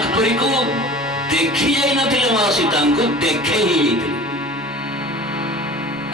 जनकपुरी को देखी जाई नथिले मां सीता को देखे ही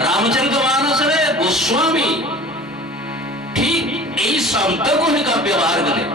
रामचरित मानस रे गोस्वामी ठीक यही शब्द को ही का व्यवहार करे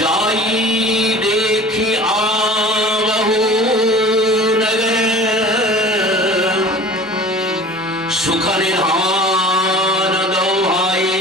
जाई देखी आवहु नगर सुख निधान दोहाई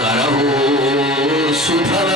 करहु सुफल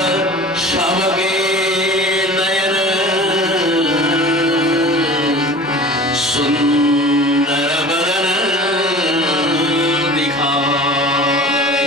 सबके नयन सुंदर बदन दिखाए।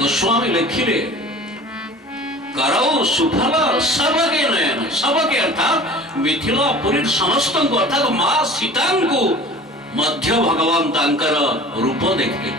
गोस्वामी लिखिले करौ सुफल सबके नयन सबके अर्थात मिथिलापुरी समस्त अर्थात मां सीता को मध्य भगवान तांकर रूप देखे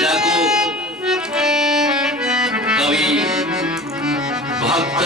जाको कवि भक्त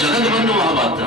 जगतबंधु महापात्र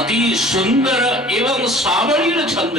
अति सुंदर एवं सावलील छंद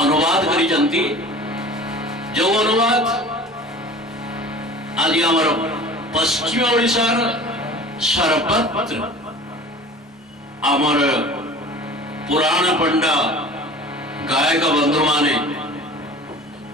अनुवाद करिचंती जो अनुवाद आज आमर पश्चिम ओडिशार सरपत्र आमर पुराण पंडा गायक बंधु माने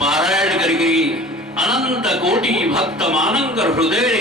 पारायण करी अनंत कोटि भक्त मानंकर हृदय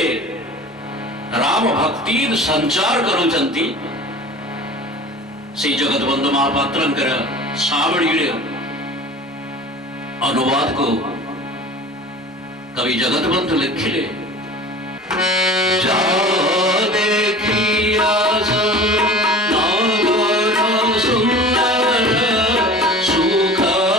राम भक्ति संचार करुचंती श्री जगत बंधु महापात्रंकर सावड़ी अनुवाद को कवि जगत बंधु लिखिले जाओ देखिया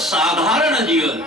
साधारण जीवन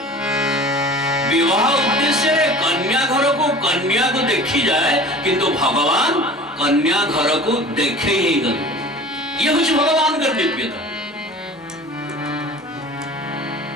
विवाह उद्देश्य कन्या घर को कन्या को देखी जाए किंतु भगवान कन्या घर को देखे ही गए। ये हूँ भगवान का दिव्यता।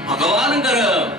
भगवान का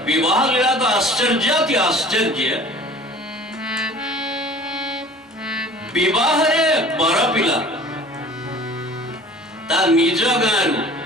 विवाह लीला तो आश्चर्य आश्चर्य विवाह बर पिला ता निज गाँव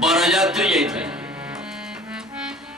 बरजात्री जाइए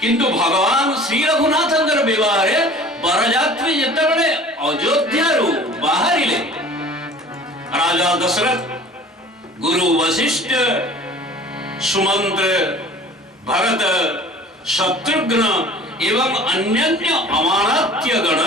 किंतु भगवान श्री रघुनाथंकर विवाह बरजात्री जितेबले अयोध्या बाहर राजा दशरथ गुरु वशिष्ठ सुमंत्र भरत शत्रुघ्न एवं अन्य अमारात्य गण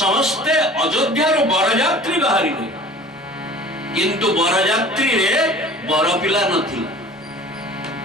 समस्ते अयोध्या बरजात्री बाहर किंतु बरजात्री रे बर पिला नथिला।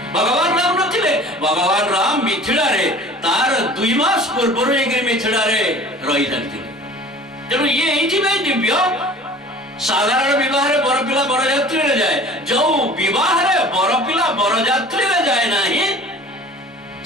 भगवान राम नथिले भगवान राम मिथिला रे तार 2 मास पूर्व मिथिला रे रही जाते तेणु ये दिव्य साधारण विवाह रे बर पिला बरजात्री रे जाए जो विवाह रे बर पिला बरजात्री रे जाए नाही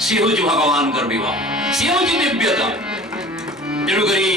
सी हूँ भगवान कर विवाह सी हूँ दिव्यता। तेणु करी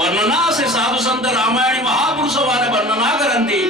वर्णना से साधु संत रामायणी महापुरुष माने वर्णना करती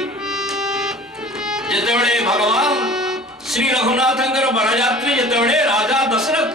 जितेबले भगवान श्री रघुनाथंकर बरजात्री जितेबले राजा दशरथ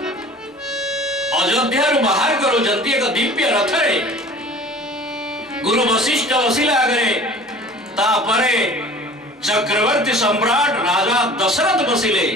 अयोध्या बाहर करुचंती एक दिव्य रथ रे गुरु वशिष्ठ बसिला आगे तापरे चक्रवर्ती सम्राट राजा दशरथ बसिले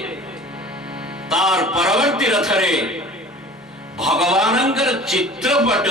तार परवर्ती रथ रे भगवानंकर चित्रपट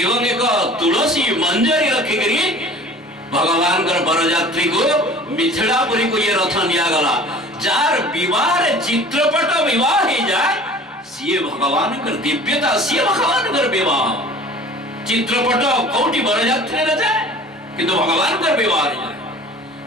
एवं एक तुलसी मंजरी रखिकरी भगवान बरजात्री को मिथिलापुरी को ये रथ निगला जार विवाह चित्रपट विवाह ही जाए सी भगवान दिव्यता सी भगवान विवाह चित्रपट कौटी बरजात्री जाए किंतु भगवान विवाह जाए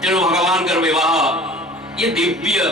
तेणु भगवान विवाह ये दिव्य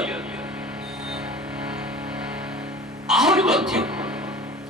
आहरी मध्य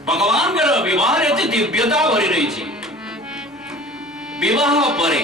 भगवान विवाह दिव्यता भरी रही विवाह पर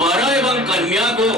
वर एवं कन्या को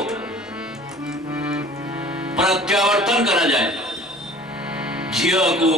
प्रत्यावर्तन करा जाए झील को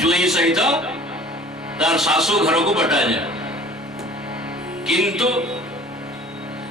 जोई सहित तार सासू घर को बटा जाए किंतु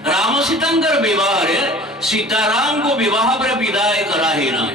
राम सीतांकर विवाह रे सीताराम को विवाह पर विदाय करा ही ना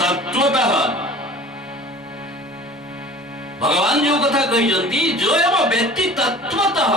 तत्वतः भगवान जो कथा कही जो एवं व्यक्ति तत्वतः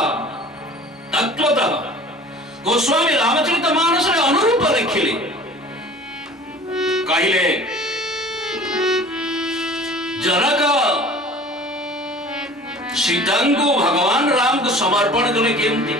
गोस्वामी रामचरितमानस रे अनुरूप लिखिले कहले जनक सीता को भगवान राम को समर्पण कले केमती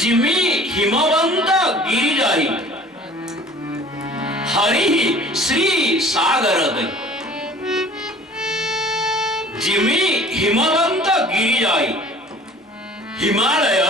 जिमी हिमवंत गिरी जाही हरि श्री सागर दई जिमी हिमवंत गिरी जाई हिमालय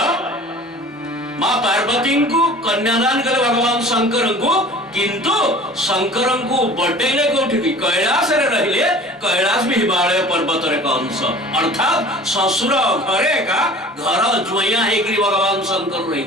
मां पार्वती को कन्यादान करे भगवान शंकर को किंतु शंकर को बटेले कोठी कैलाश रे रहिले कैलाश भी हिमालय पर्वत रे का अंश अर्थात ससुर घरे का घर जोया है कि भगवान शंकर रही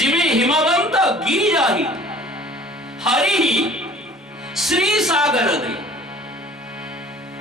जिमी हिमवंत गिरी जाही हरि श्री सागर दई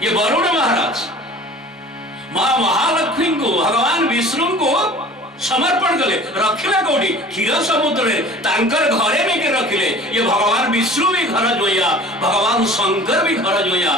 ये वरुण महाराज मां महालक्ष्मी को भगवान विष्णु को समर्पण कले रखिले कोडी क्षीर समुद्र तांकर घरे में के रखिले ये भगवान विष्णु भी घर जोया भगवान शंकर भी घर जोया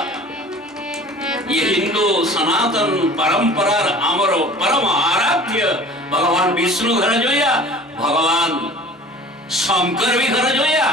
ये हिंदू सनातन परंपरा अमर परम आराध्य भगवान विष्णु घर जोया भगवान शंकर भी घर जोया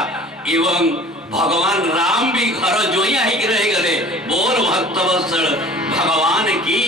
एवं भगवान राम भी घर जोया है कि रह गए बोल भक्तवत्सल भगवान की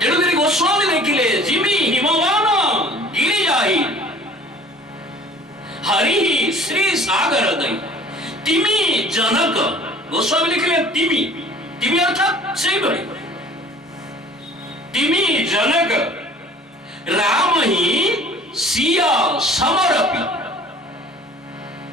तेणुकरी गोस्वामी लिखिले जिमी हिमवान गिरी जाही हरि श्री सागर दई तिमी जनक गोस्वामी लिखिले तिमी तिमी अर्थात से भरी तिमी जनक राम ही सिया समरपी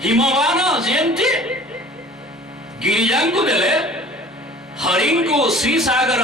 हिमवान जेमती गिरिजांकु देले हरिंकु श्री सागर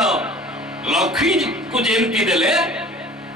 लक्ष्मी को जेमती देले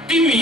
तिमी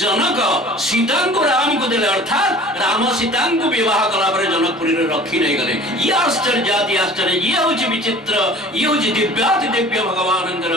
जनक सीता को राम को देले अर्थात राम सीता को विवाह कला पर जनकपुरी रे रखी नहीं गले ये आश्चर्य जाति आश्चर्य ये होची विचित्र ये होची दिव्याति दिव्य भगवानंकर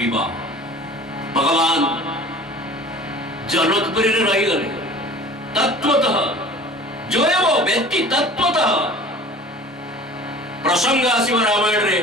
विवाह भगवान जनकपुरी रे रही गले तत्वतः जो है वो व्यक्ति तत्वतः प्रसंग आसीव रामायण रे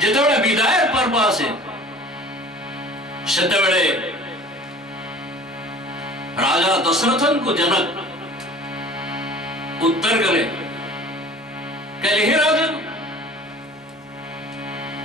जितेबले विदाय पर्व आसे सेतेबले राजा दशरथन को जनक उत्तर गले कहले हे राजन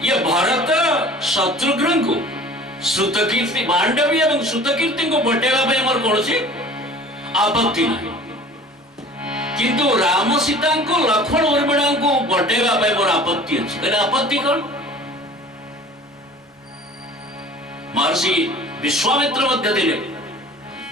ये भरत शत्रुघ्न को श्रुतकीर्ति मांडवी एवं श्रुतकीर्ति को बटेवा पे हमर कोनसी आपत्ति नहीं किंतु राम सीता को लक्ष्मण उर्मिला को बटेवा पे मोर आपत्ति अछि कहले आपत्ति कोन महर्षि विश्वामित्र मध्य दिले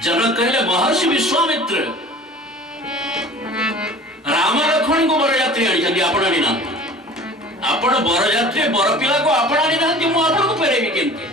जनक कहले महर्षि विश्वामित्र राम लक्ष्मण को बरयात्री आनी जदी आपण आनी ना आपण बरयात्री बरपिला को आपण आनी ना मु आपण को फेरेबी केंती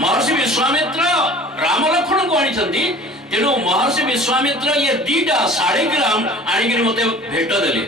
महर्षि विश्वामित्र राम लक्ष्मण को आनी छंती तेणु महर्षि विश्वामित्र ये दीटा 1.5 ग्राम आनी के मते भेट देले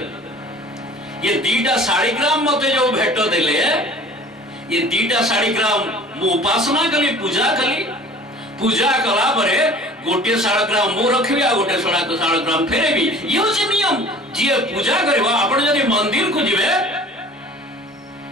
ये दीटा 1.5 ग्राम मते जो भेट देले ये दीटा 1.5 ग्राम मु उपासना कली पूजा कला परे गोटे 1.5 ग्राम मु रखबी आ गोटे 1.5 ग्राम फेरेबी ये होची नियम जे पूजा करबा आपण जदी मंदिर को जिवे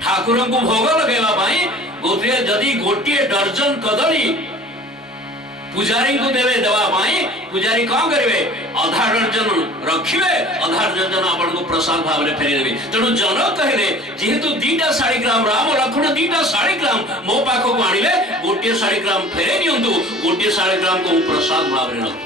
ठाकुर को भोग लगेबा पई गोटे जदी गोटे दर्जन कदली पूजारी को देवे देवा पाई पूजारी कौन करिवे अधा दर्जन रखिवे अधा दर्जन आपण को प्रसाद भाव रे फेरि देबे तेणु जनक कहले जेहेतु 2टा शालिग्राम राम लक्ष्मण 2टा शालिग्राम मो पाखो को आनिले गोटे शालिग्राम फेरे नियंतु गोटे शालिग्राम को प्रसाद भाव रे रख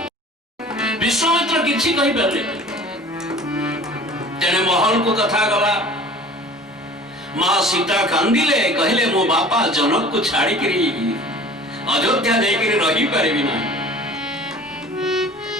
विश्वामित्र किछि कहि परले तेने महल को कथा गला मां सीता कांदिले कहले मो बापा जनक को छाड़ी करी अयोध्या जाकर रही पारिबी ना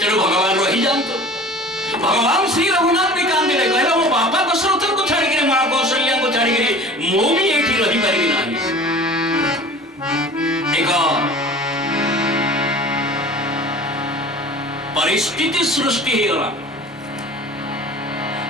तेणु भगवान रही जानते भगवान श्री रघुनाथ भी कांदिले कहले मो बापा दशरथ को छाड़ी मां कौशल्या को छाड़ी मो भी एठी रही पारिबी ना एक परिस्थिति सृष्टि हो गला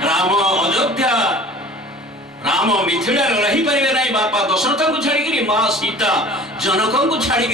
राम अयोध्या राम मिथिला रही पारिबे नाही बापा दशरथ को छाड़ी मां सीता जनक को छाड़ी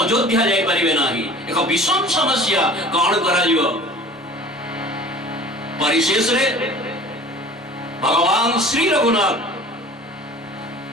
अयोध्या जाई पारिबे नाही एक विषम समस्या कौन करा जिवो परिशेष रे भगवान श्री रघुनाथ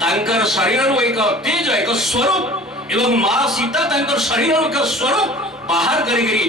तांकर शरीर एक तेज एक स्वरूप एवं मां सीता तांकर शरीर एक स्वरूप बाहर करी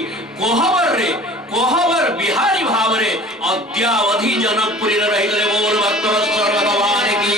कोहबर बिहारी भाव रे अद्यावधि जनकपुरी रे रही गले बोल भक्तवत्सल भगवान की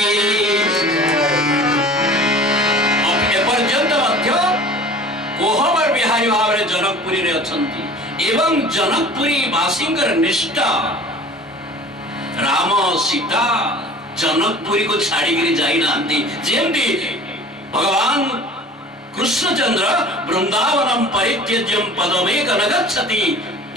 कोहबर बिहारी भाव रे जनकपुरी रे अछंती एवं जनकपुरी वासिंकर निष्ठा राम सीता जनकपुरी को छाड़ी गिरी जाई नांती जेमती भगवान कृष्णचंद्र वृंदावनम परित्यज्यम पदमेक न गच्छति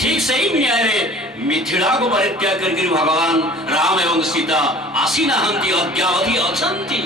ठीक सही न्याय रे मिथिला को परित्याग करके भगवान राम एवं सीता आसी नाहंती अद्यावधि अछंती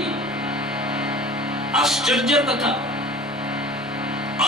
आश्चर्य कथा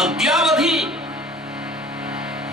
अद्यावधि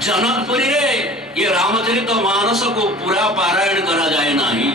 जनकपुरी रे ये रामचरित मानस को पूरा पारायण करा जाए नहीं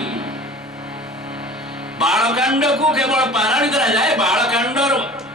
बालकांड को केवल पारायण करा जाए बालकांड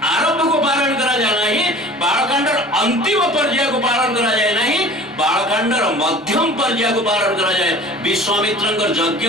आरंभ को पालन करा जाए नहीं बालकांड अंतिम पर्याय को पालन करा जाए नहीं बालकांड मध्यम पर्याय को पालन करा जाए विश्वामित्र यज्ञ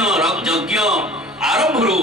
आरंभ रु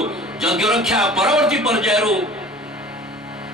यज्ञ रक्षा परवर्ती पर्याय रु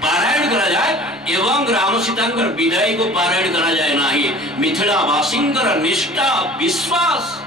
पारायण करा जाए एवं राम सीतांकर विदाई को पारायण करा जाए नहीं मिथिला वासिंकर निष्ठा विश्वास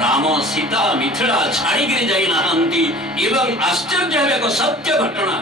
राम सीता मिथिला छाड़ी गिरी जाई नाहंती एवं आश्चर्य एक सत्य घटना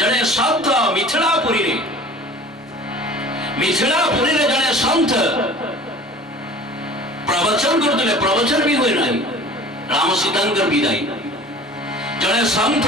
जने संत मिथिलापुरी रे जने संत प्रवचन करते प्रवचन भी हुए नहीं राम सीतांकर विदाई जने संत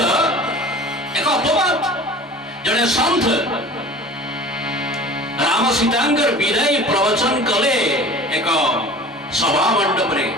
एक अपवाद जने संत राम सीतांकर विदाई प्रवचन कले एक सभा मंडप रे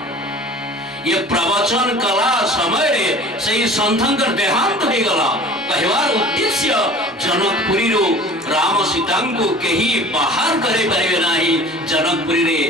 ये प्रवचन कला समय रे से संतंकर देहांत हो गला कहवार उद्देश्य जनकपुरी रो राम सीता को कहीं बाहर करे पारे नाही जनकपुरी रे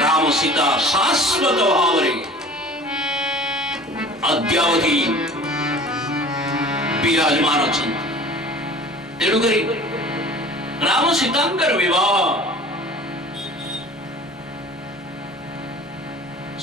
राम सीता शाश्वत भाव रे अद्यावधि विराजमान अछन तेणु करी राम सीतांकर विवाह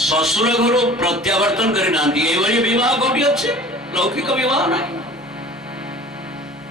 ससुर घर प्रत्यावर्तन करी नांदी एवं विवाह कोटी अच्छे लौकिक विवाह नहीं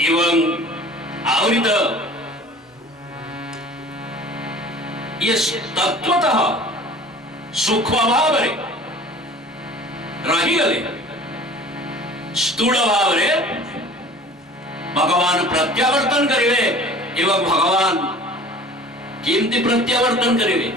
एवं आवरी तो ये तत्वतः सूक्ष्म भाव रे रही गले स्थूल भाव रे भगवान प्रत्यावर्तन करिवे एवं भगवान केमती प्रत्यावर्तन करिवे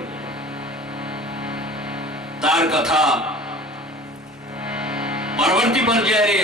तार कथा परवर्ती पर्याय रे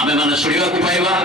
आमे माने सुनिबा को पाइबा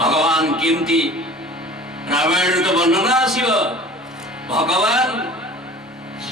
भगवान केमती रामायण तो वर्णना आसीब भगवान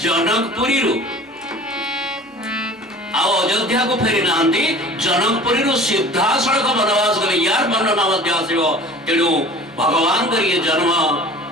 जनकपुरी रु अयोध्या को फेरी नांदी जनकपुरी रु सीधा सड़क वनवास गले यार वर्णना मध्य आसीब तेणु भगवान करिए जन्म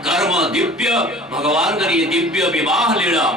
कर्म दिव्य भगवान करिए दिव्य विवाह लीला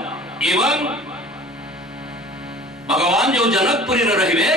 एवं भगवान जो जनकपुरी रहिबे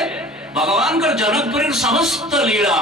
भगवान कर जनकपुरी समस्त लीला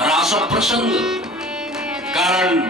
रास प्रसंग कारण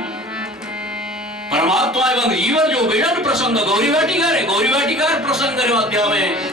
परमात्मा एवं जीवन जो विलन प्रसंग गौरी वाटिकार प्रसंग रे मध्य में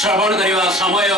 श्रवण करवा समय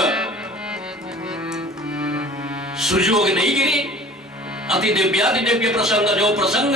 सुजोग नहीं गिरी अति दिव्य प्रसंग जो प्रसंग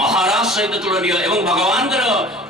महाराज सहित तुलनीय एवं भगवान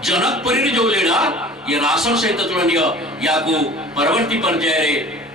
जनकपुरी जो लीला ये रासर सहित तुलनीय या परवर्ती पर्याय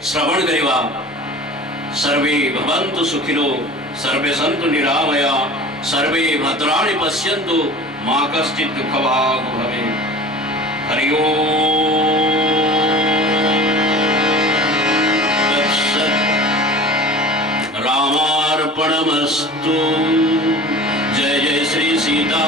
श्रवण करवा सर्वे भवन्तु सुखिनो सर्वे सन्तु निरामया सर्वे भद्राणि पश्यन्तु मा कश्चित् दुःखभाग् भवेत्। हरि ओम रामार्पणमस्तु। जय जय श्री सीता